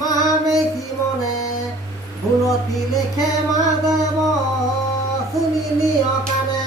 মামেকি মনে ভুলতিলে ক্ষমা দেব শুনিনি অকানে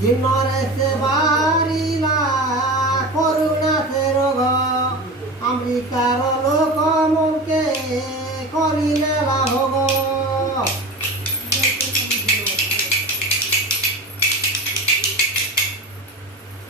কিন্নরে সে বারিলা করুণা সে রোগ আমেরিকার লোক মনকে করিলে লাভ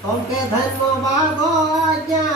তমকে ধন্যবাদ আজ্ঞা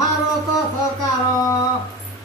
ভারত সরকার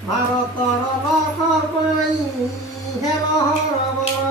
ভারতর লোকর পাই হেল হরবর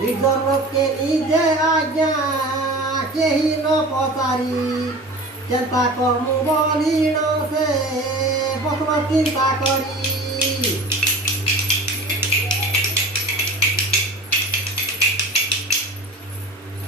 নিজর লোককে নিজে আজ্ঞা কেহি ন পচারি চিন্তা কর্ম বলিণ সে বসব চিন্তা করি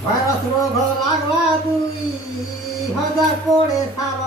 ভাইরাস রোগ লাগলা 2000 করে সাল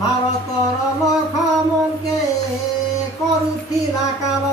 ভারতর লোক মনকে করুথিলা কাল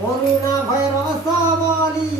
করুণা ভাইরস বলি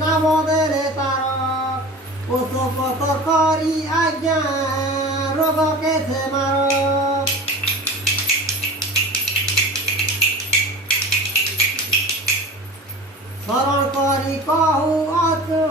নাম দেলে তার ওষুধ করি আজ্ঞা রোগকে সে মার স্মরণ করি কহু অচু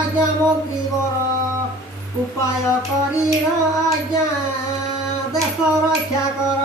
আজ্ঞা মন্ত্রী বর উপায় করি আজ্ঞা দেশ রক্ষা কর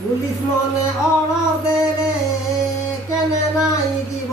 পুলিশ মনে অর্ডার দেলে কেনে নাই দিব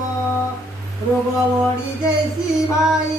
রোগ বড়ি যেছি ভাই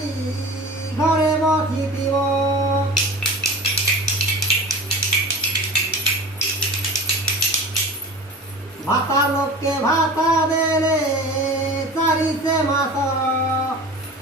ঘরে বসি দিব ভাতা লোককে ভাতা দেলে চারিছে মাসর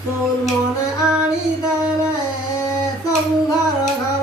চৌল মনে আনি দেলে সবু ঘর ঘর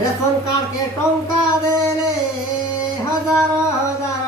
রেশন কার্ডকে টঙ্কা দেলে হাজার হাজার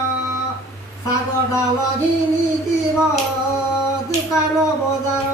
শাগ ডাল ঘিনি দিব দোকান বজার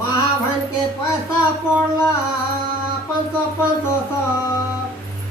महाभाइके पैसा पड़ला 500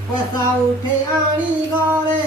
पैसा उठे आनी गले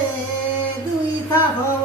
2,000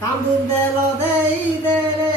कामदुन देल देई देले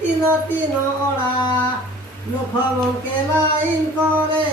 3 ओड़ा लोक मनके लाइन करे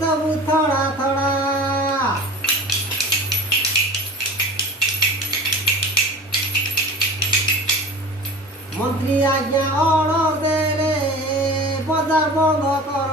सब थोड़ा थोड़ा मंत्री आज्ञा ऑर्डर देले बाजार बंद कर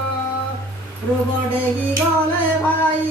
रोग डेगी गले भाई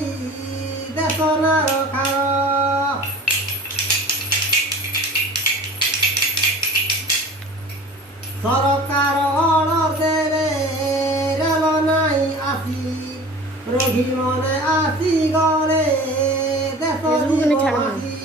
देश ना रखार सरकार ऑर्डर देले रेल नाई आसी रोगी मने आसी गले देश जीवसी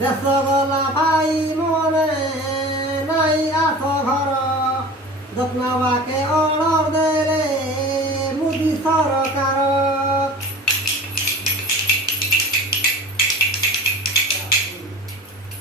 देश गला भाई मने नाई आस घर दक्षिणाबाके ऑर्डर देले मोदी सरकार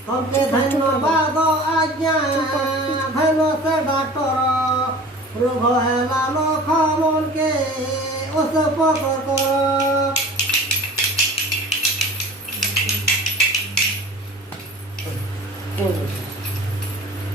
तमके धन्यवाद आज्ञा धन्य से डॉक्टर रोग हेला लोक मनके ओषध कर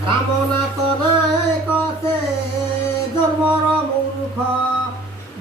रामनाथ नायक से जन्मर मूर्ख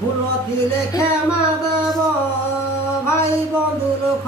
भूल थिले क्षमा देव भाई बंधु लोक